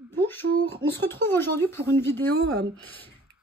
Bonjour, on se retrouve aujourd'hui pour une vidéo.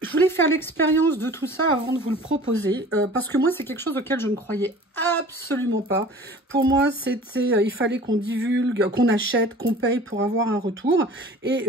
Je voulais faire l'expérience de tout ça avant de vous le proposer, parce que moi c'est quelque chose auquel je ne croyais absolument pas. Pour moi c'était, il fallait qu'on divulgue, qu'on achète, qu'on paye pour avoir un retour. Et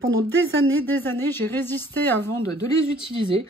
pendant des années, j'ai résisté avant de les utiliser.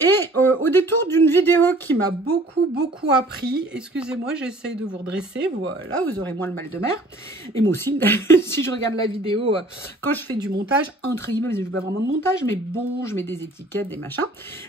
Et au détour d'une vidéo qui m'a beaucoup appris, excusez-moi, j'essaye de vous redresser, voilà, vous aurez moins le mal de mer, et moi aussi, si je regarde la vidéo, quand je fais du montage, entre guillemets, je ne fais pas vraiment de montage, mais bon, je mets des étiquettes, des machins,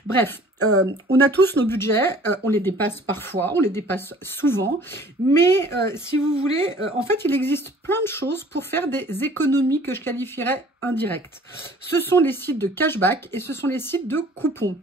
bref, on a tous nos budgets, on les dépasse parfois, on les dépasse souvent, mais si vous voulez, en fait, il existe plein de choses pour faire des économies que je qualifierais indirectes. Ce sont les sites de cashback et ce sont les sites de coupons.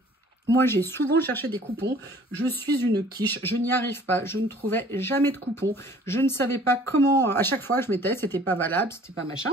Moi, j'ai souvent cherché des coupons. Je suis une quiche. Je n'y arrive pas. Je ne trouvais jamais de coupons. Je ne savais pas comment. À chaque fois, je mettais, c'était pas valable, c'était pas machin.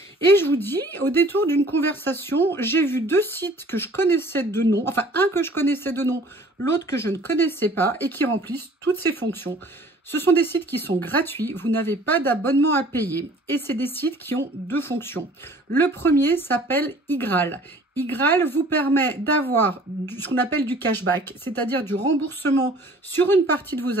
Et je vous dis, au détour d'une conversation, j'ai vu deux sites que je connaissais de nom. Enfin, un que je connaissais de nom, l'autre que je ne connaissais pas et qui remplissent toutes ces fonctions. Ce sont des sites qui sont gratuits, vous n'avez pas d'abonnement à payer et c'est des sites qui ont deux fonctions. Le premier s'appelle Igral. Igral vous permet d'avoir ce qu'on appelle du cashback, c'est-à-dire du remboursement sur une partie de vos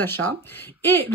achats et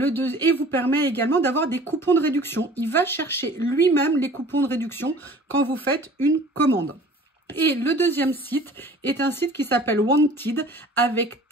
vous permet également d'avoir des coupons de réduction. Il va chercher lui-même les coupons de réduction quand vous faites une commande. Et le deuxième site est un site qui s'appelle Wanted avec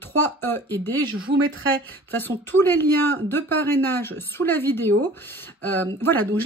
3 E et D. Je vous mettrai de toute façon tous les liens de parrainage sous la vidéo. Voilà, donc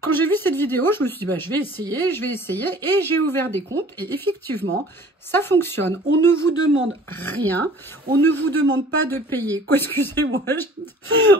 quand j'ai vu cette vidéo, je me suis dit, bah, je vais essayer, et j'ai ouvert des comptes, et effectivement, ça fonctionne. On ne vous demande rien, on ne vous demande pas de payer, quoi, excusez-moi,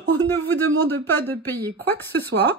on ne vous demande pas de payer quoi que ce soit,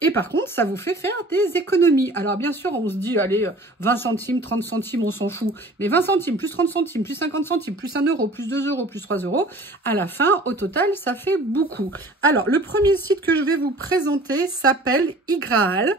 et par contre, ça vous fait faire des économies. Alors, bien sûr, on se dit, allez, 20 centimes, 30 centimes, on s'en fout, mais 20 centimes, plus 30 centimes, plus 50 centimes, plus 1 euro, plus 2 euros, plus 3 euros, à la fin, au total, ça fait beaucoup. Alors, le premier site que je vais vous présenter s'appelle Igral,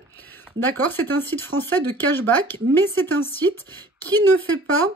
d'accord, c'est un site français de cashback, mais c'est un site qui ne fait pas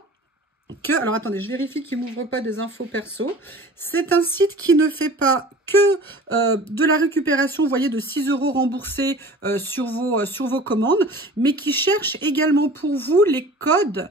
que, alors attendez, je vérifie qu'il m'ouvre pas des infos perso, c'est un site qui ne fait pas que de la récupération, vous voyez, de 6 euros remboursés sur vos commandes, mais qui cherche également pour vous les codes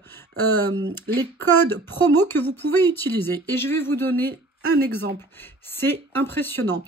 promo que vous pouvez utiliser. Et je vais vous donner un exemple, c'est impressionnant.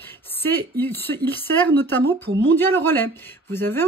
Il sert notamment pour Mondial Relais. Vous avez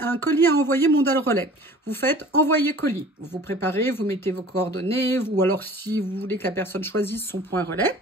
un colis à envoyer Mondial Relais. Vous faites envoyer colis. Vous vous préparez, vous mettez vos coordonnées, ou alors si vous voulez que la personne choisisse son point relais.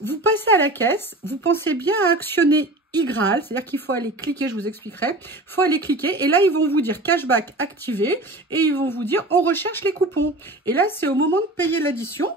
Vous passez à la caisse, vous pensez bien à actionner Igral, c'est-à-dire qu'il faut aller cliquer, je vous expliquerai, il faut aller cliquer et là ils vont vous dire cashback activé et ils vont vous dire on recherche les coupons. Et là c'est au moment de payer l'addition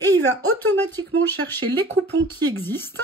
et il va automatiquement chercher les coupons qui existent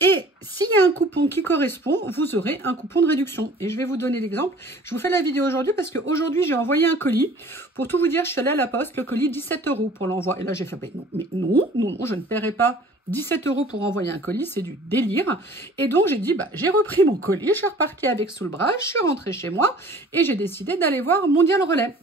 et s'il y a un coupon qui correspond, vous aurez un coupon de réduction. Et je vais vous donner l'exemple. Je vous fais la vidéo aujourd'hui parce qu'aujourd'hui j'ai envoyé un colis. Pour tout vous dire, je suis allée à la poste, le colis 17 euros pour l'envoi. Et là j'ai fait, mais non, je ne paierai pas 17 euros pour envoyer un colis, c'est du délire. Et donc, j'ai dit, bah, j'ai repris mon colis, je suis repartie avec sous le bras, je suis rentrée chez moi et j'ai décidé d'aller voir Mondial Relais.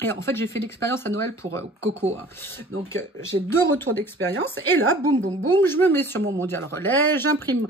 Et en fait, j'ai fait l'expérience à Noël pour Coco. Hein. Donc, j'ai 2 retours d'expérience. Et là, boum, boum, boum, je me mets sur mon Mondial Relais, j'active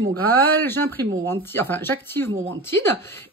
mon Graal, j'active mon Wanted.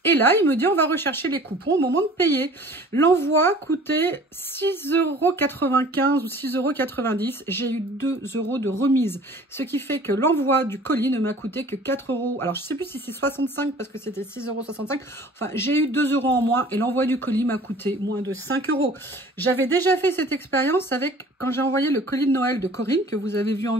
Et là, il me dit, on va rechercher les coupons au moment de payer. L'envoi coûtait 6,95 € ou 6,90 €. J'ai eu 2 € de remise. Ce qui fait que l'envoi du colis ne m'a coûté que 4 €. Alors, je sais plus si c'est 65 parce que c'était 6,65 €. Enfin, j'ai eu 2 € en moins et l'envoi du colis m'a coûté moins de 5 €. J'avais déjà fait cette expérience quand j'ai envoyé le colis de Noël de Corinne, que vous avez vu en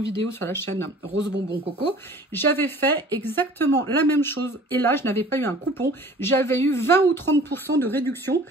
vidéo sur la chaîne Rose Bonbon Coco. J'avais fait exactement la même chose. Et là, je n'avais pas eu un coupon. J'avais eu 20 ou 30% de réduction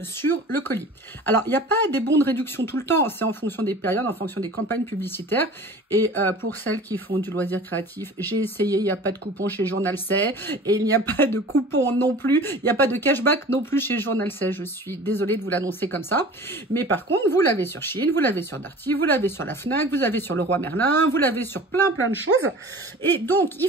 sur le colis. Alors, il n'y a pas des bons de réduction tout le temps, c'est en fonction des périodes, en fonction des campagnes publicitaires. Et pour celles qui font du loisir créatif, j'ai essayé, il n'y a pas de coupon chez Journal C et il n'y a pas de coupon non plus, il n'y a pas de cashback non plus chez Journal C. Je suis désolée de vous l'annoncer comme ça. Mais par contre, vous l'avez sur Shein, vous l'avez sur Darty, vous l'avez sur la Fnac, vous l'avez sur Leroy Merlin, vous l'avez sur plein de choses. Et donc, il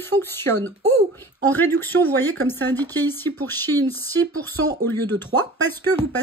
fonctionne ou en réduction, vous voyez comme c'est indiqué ici pour Shein, 6% au lieu de 3%, parce que vous passez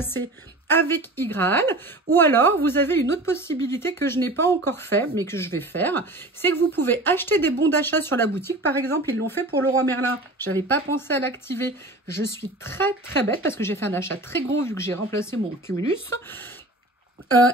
avec Igraal, ou alors vous avez une autre possibilité que je n'ai pas encore fait, mais que je vais faire, c'est que vous pouvez acheter des bons d'achat sur la boutique. Par exemple, ils l'ont fait pour Leroy Merlin, j'avais pas pensé à l'activer, je suis très bête parce que j'ai fait un achat très gros vu que j'ai remplacé mon Cumulus.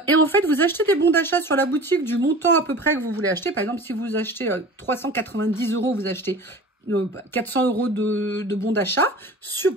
Et en fait, vous achetez des bons d'achat sur la boutique du montant à peu près que vous voulez acheter. Par exemple, si vous achetez 390 €, vous achetez 400 € de bons d'achat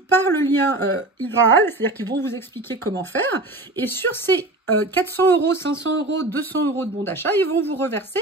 par le lien Igraal, c'est-à-dire qu'ils vont vous expliquer comment faire. Et sur ces 400 €, 500 €, 200 € de bons d'achat, ils vont vous reverser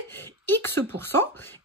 X%.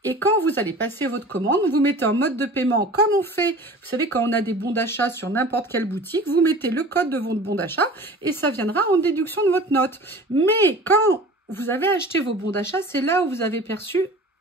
Et quand vous allez passer votre commande, vous mettez en mode de paiement comme on fait, vous savez, quand on a des bons d'achat sur n'importe quelle boutique, vous mettez le code de votre bon d'achat et ça viendra en déduction de votre note. Mais quand vous avez acheté vos bons d'achat, c'est là où vous avez perçu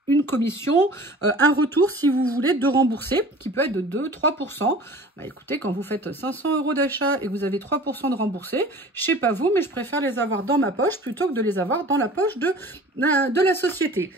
une commission, un retour si vous voulez de rembourser, qui peut être de 2-3%. Bah, écoutez, quand vous faites 500 € d'achat et que vous avez 3% de remboursé, je sais pas vous, mais je préfère les avoir dans ma poche plutôt que de les avoir dans la poche de la société.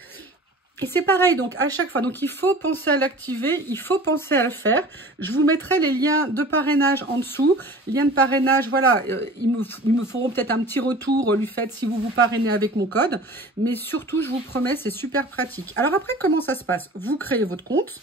Et c'est pareil, donc à chaque fois, donc il faut penser à l'activer, il faut penser à le faire. Je vous mettrai les liens de parrainage en dessous. Liens de parrainage, voilà, ils me feront peut-être un petit retour du fait si vous vous parrainez avec mon code. Mais surtout, je vous promets, c'est super pratique. Alors après, comment ça se passe? Vous créez votre compte.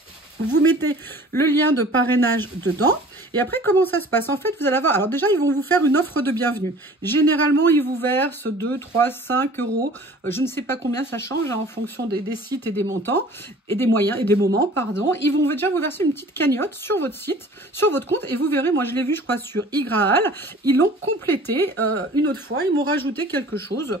Vous mettez le lien de parrainage dedans. Et après, comment ça se passe? En fait, vous allez avoir... Alors déjà, ils vont vous faire une offre de bienvenue. Généralement, ils vous versent 2, 3, 5 €. Je ne sais pas combien ça change hein, en fonction des sites et des montants, et des moyens, et des moments, pardon. Ils vont déjà vous verser une petite cagnotte sur votre site, sur votre compte. Et vous verrez, moi, je l'ai vu, je crois, sur Igraal. Ils l'ont complété une autre fois. Ils m'ont rajouté quelque chose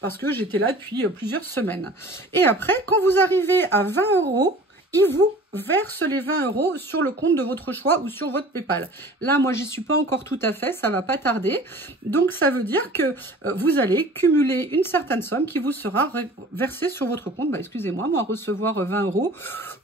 parce que j'étais là depuis plusieurs semaines. Et après, quand vous arrivez à 20 €, ils vous versent les 20 € sur le compte de votre choix ou sur votre PayPal. Là, moi, j'y suis pas encore tout à fait, ça va pas tarder. Donc, ça veut dire que vous allez cumuler une certaine somme qui vous sera versée sur votre compte. Bah, excusez-moi, moi, recevoir 20 €,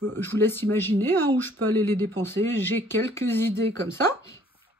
je vous laisse imaginer hein, où je peux aller les dépenser. J'ai quelques idées comme ça.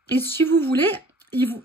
Et si vous voulez...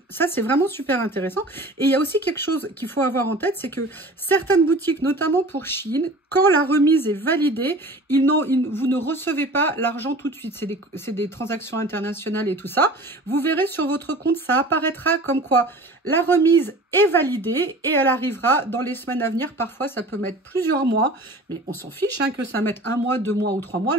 Ça, c'est vraiment super intéressant. Et il y a aussi quelque chose qu'il faut avoir en tête, c'est que certaines boutiques, notamment pour Shein, quand la remise est validée, vous ne recevez pas l'argent tout de suite. C'est des transactions internationales et tout ça. Vous verrez sur votre compte, ça apparaîtra comme quoi la remise est validée et elle arrivera dans les semaines à venir. Parfois, ça peut mettre plusieurs mois, mais on s'en fiche hein, que ça mette 1 mois, 2 mois ou 3 mois.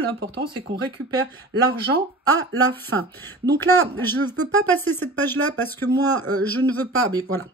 L'important, c'est qu'on récupère l'argent à la fin. Donc là, je ne peux pas passer cette page-là parce que moi, je ne veux pas, mais voilà.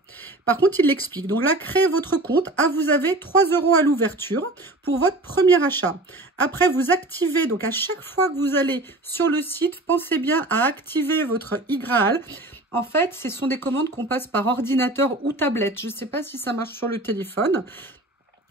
Par contre, il l'explique. Donc là, créez votre compte. Ah, vous avez 3 € à l'ouverture pour votre premier achat. Après, vous activez, donc à chaque fois que vous allez sur le site, pensez bien à activer votre Igraal. En fait, ce sont des commandes qu'on passe par ordinateur ou tablette. Je ne sais pas si ça marche sur le téléphone.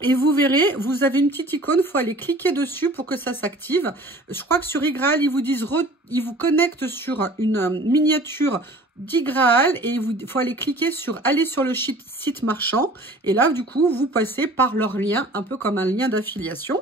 Et vous verrez, vous avez une petite icône, il faut aller cliquer dessus pour que ça s'active. Je crois que sur Igraal, ils vous disent, ils vous connectent sur une miniature d'Igraal et il faut aller cliquer sur aller sur le site marchand. Et là, du coup, vous passez par leur lien, un peu comme un lien d'affiliation.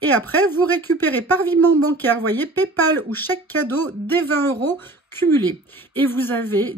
Et après, vous récupérez par virement bancaire, vous voyez, PayPal ou chèque cadeau des 20 € cumulés. Et vous avez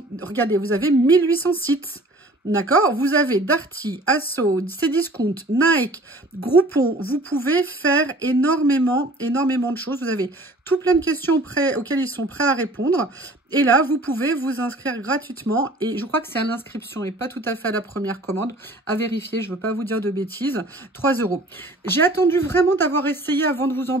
regardez, vous avez 1800 sites. D'accord? Vous avez Darty, Asso, Cdiscount, Nike, Groupon. Vous pouvez faire énormément de choses. Vous avez tout plein de questions auxquelles ils sont prêts à répondre. Et là, vous pouvez vous inscrire gratuitement. Et je crois que c'est à l'inscription et pas tout à fait à la première commande. À vérifier, je ne veux pas vous dire de bêtises. 3 €. J'ai attendu vraiment d'avoir essayé avant de vous en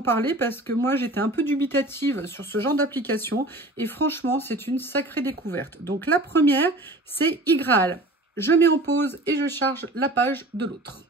parler parce que moi, j'étais un peu dubitative sur ce genre d'application. Et franchement, c'est une sacrée découverte. Donc, la première, c'est Igraal. Je mets en pause et je charge la page de l'autre.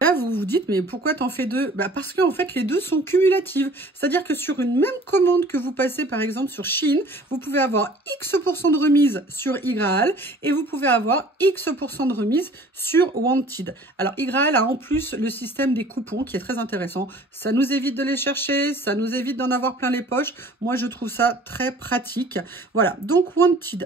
Là, vous vous dites, mais pourquoi t'en fais deux? Bah parce qu'en fait, les deux sont cumulatives. C'est-à-dire que sur une même commande que vous passez, par exemple, sur Shein, vous pouvez avoir X% de remise sur Igraal et vous pouvez avoir X% de remise sur Wanted. Alors, Igraal a en plus le système des coupons qui est très intéressant. Ça nous évite de les chercher, ça nous évite d'en avoir plein les poches. Moi, je trouve ça très pratique. Voilà, donc Wanted.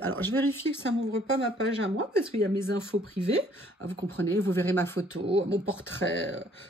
Alors, je vérifie que ça m'ouvre pas ma page à moi parce qu'il y a mes infos privées. Vous comprenez, vous verrez ma photo, mon portrait,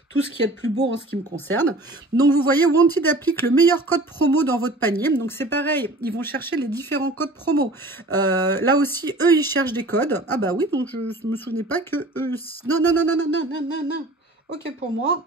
tout ce qui est de plus beau en ce qui me concerne. Donc vous voyez, Wanted applique le meilleur code promo dans votre panier. Donc c'est pareil, ils vont chercher les différents codes promo. Là aussi, eux, ils cherchent des codes. Ah bah oui, donc je ne me souvenais pas que eux... Non. Ok, pour moi,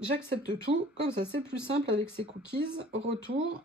j'accepte tout. Comme ça, c'est plus simple avec ces cookies. Retour,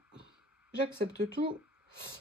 j'accepte tout.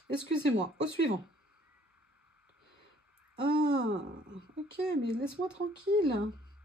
Excusez-moi, au suivant. Ah, ok, mais laisse-moi tranquille.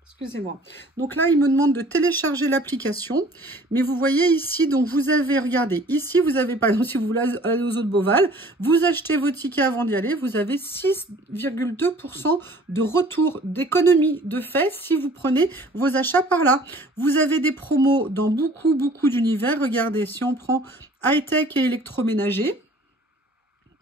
Excusez-moi. Donc là, il me demande de télécharger l'application. Mais vous voyez ici, donc vous avez, regardez, ici, vous avez, par exemple, si vous voulez aller aux eaux de Beauval, vous achetez vos tickets avant d'y aller, vous avez 6,2% de retour d'économie de fait si vous prenez vos achats par là. Vous avez des promos dans beaucoup d'univers. Regardez, si on prend high-tech et électroménager.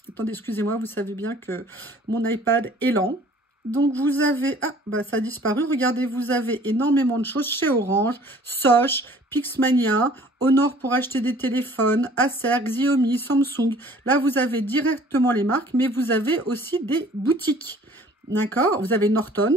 Attendez, excusez-moi, vous savez bien que mon iPad est lent. Donc, vous avez... Ah, bah ça a disparu. Regardez, vous avez énormément de choses chez Orange, Soch, Pixmania, Honor pour acheter des téléphones, Acer, Xiaomi, Samsung. Là, vous avez directement les marques, mais vous avez aussi des boutiques. D'accord? Vous avez Norton,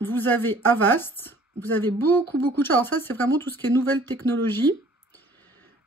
vous avez Avast, vous avez beaucoup de choses. Alors ça, c'est vraiment tout ce qui est nouvelle technologie.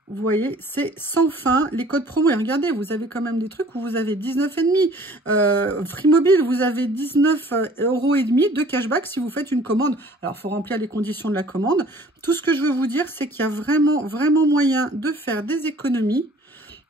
Vous voyez, c'est sans fin les codes promo. Et regardez, vous avez quand même des trucs où vous avez 19,5. Free Mobile, vous avez 19,5 € de cashback si vous faites une commande. Alors, il faut remplir les conditions de la commande. Tout ce que je veux vous dire, c'est qu'il y a vraiment moyen de faire des économies.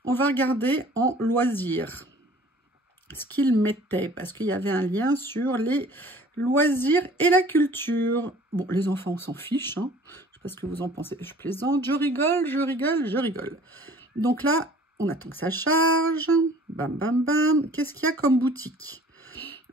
On va regarder en loisirs ce qu'ils mettaient, parce qu'il y avait un lien sur les loisirs et la culture. Bon, les enfants, on s'en fiche, hein. Je sais pas ce que vous en pensez. Je plaisante, je rigole. Donc là, on attend que ça charge. Bam, bam, bam. Qu'est-ce qu'il y a comme boutique?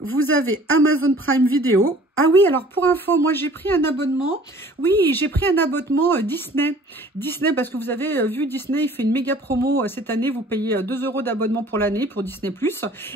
Vous avez Amazon Prime Video. Ah oui, alors pour info, moi j'ai pris un abonnement. Oui, j'ai pris un abonnement Disney. Disney, parce que vous avez vu, Disney, il fait une méga promo cette année. Vous payez 2 € d'abonnement pour l'année pour Disney+.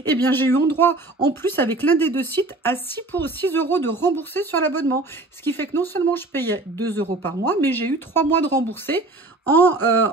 Eh bien, j'ai eu en droit, en plus, avec l'un des deux sites, à 6 € de remboursé sur l'abonnement. Ce qui fait que non seulement je payais 2 € par mois, mais j'ai eu 3 mois de remboursé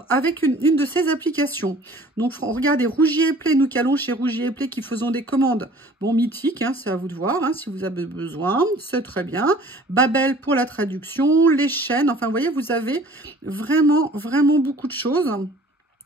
avec une de ces applications. Donc, regardez, Rougier et Play, nous qui allons chez Rougier et Play, qui faisons des commandes. Bon, mythique, hein, c'est à vous de voir, hein, si vous avez besoin, c'est très bien. Babel pour la traduction, les chaînes, enfin, vous voyez, vous avez vraiment beaucoup de choses.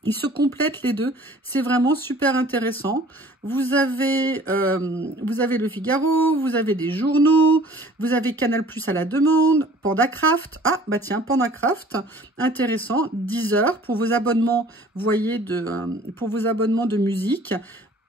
Ils se complètent les deux, c'est vraiment super intéressant. Vous avez le Figaro, vous avez des journaux, vous avez Canal+ à la demande, PandaCraft. Ah, bah tiens, PandaCraft, intéressant. 10 heures pour vos abonnements, vous voyez, pour vos abonnements de musique.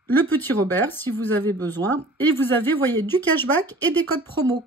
Le Petit Robert, si vous avez besoin. Et vous avez, vous voyez, du cashback et des codes promo.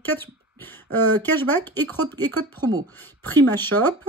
Cashback et codes promo. PrimaShop.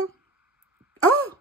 Oh!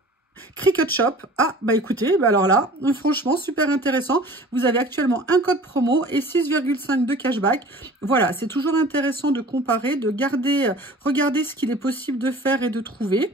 Cricut Shop, ah bah écoutez, bah alors là, franchement super intéressant. Vous avez actuellement un code promo et 6,5 de cashback. Voilà, c'est toujours intéressant de comparer, de regarder ce qu'il est possible de faire et de trouver.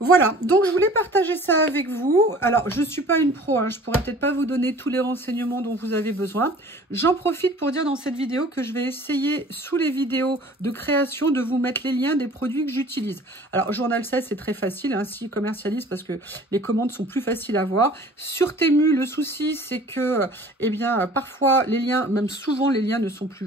Voilà, donc je voulais partager ça avec vous. Alors, je ne suis pas une pro, hein, je ne pourrais peut-être pas vous donner tous les renseignements dont vous avez besoin. J'en profite pour dire dans cette vidéo que je vais essayer, sous les vidéos de création, de vous mettre les liens des produits que j'utilise. Alors, Journal 16, c'est très facile, hein, s'ils commercialisent parce que les commandes sont plus faciles à voir. Sur Temu, le souci, c'est que, eh bien, parfois, les liens, même souvent, les liens ne sont plus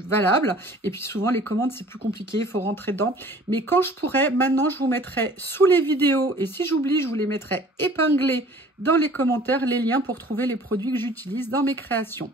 valables. Et puis, souvent, les commandes, c'est plus compliqué, il faut rentrer dedans. Mais quand je pourrai, maintenant, je vous mettrai sous les vidéos. Et si j'oublie, je vous les mettrai épinglés dans les commentaires, les liens pour trouver les produits que j'utilise dans mes créations.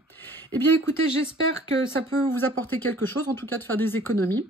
Eh bien, écoutez, j'espère que ça peut vous apporter quelque chose, en tout cas de faire des économies.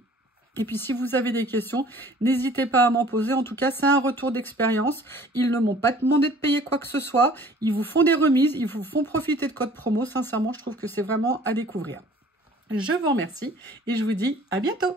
Et puis, si vous avez des questions, n'hésitez pas à m'en poser. En tout cas, c'est un retour d'expérience. Ils ne m'ont pas demandé de payer quoi que ce soit. Ils vous font des remises, ils vous font profiter de codes promo. Sincèrement, je trouve que c'est vraiment à découvrir. Je vous remercie et je vous dis à bientôt.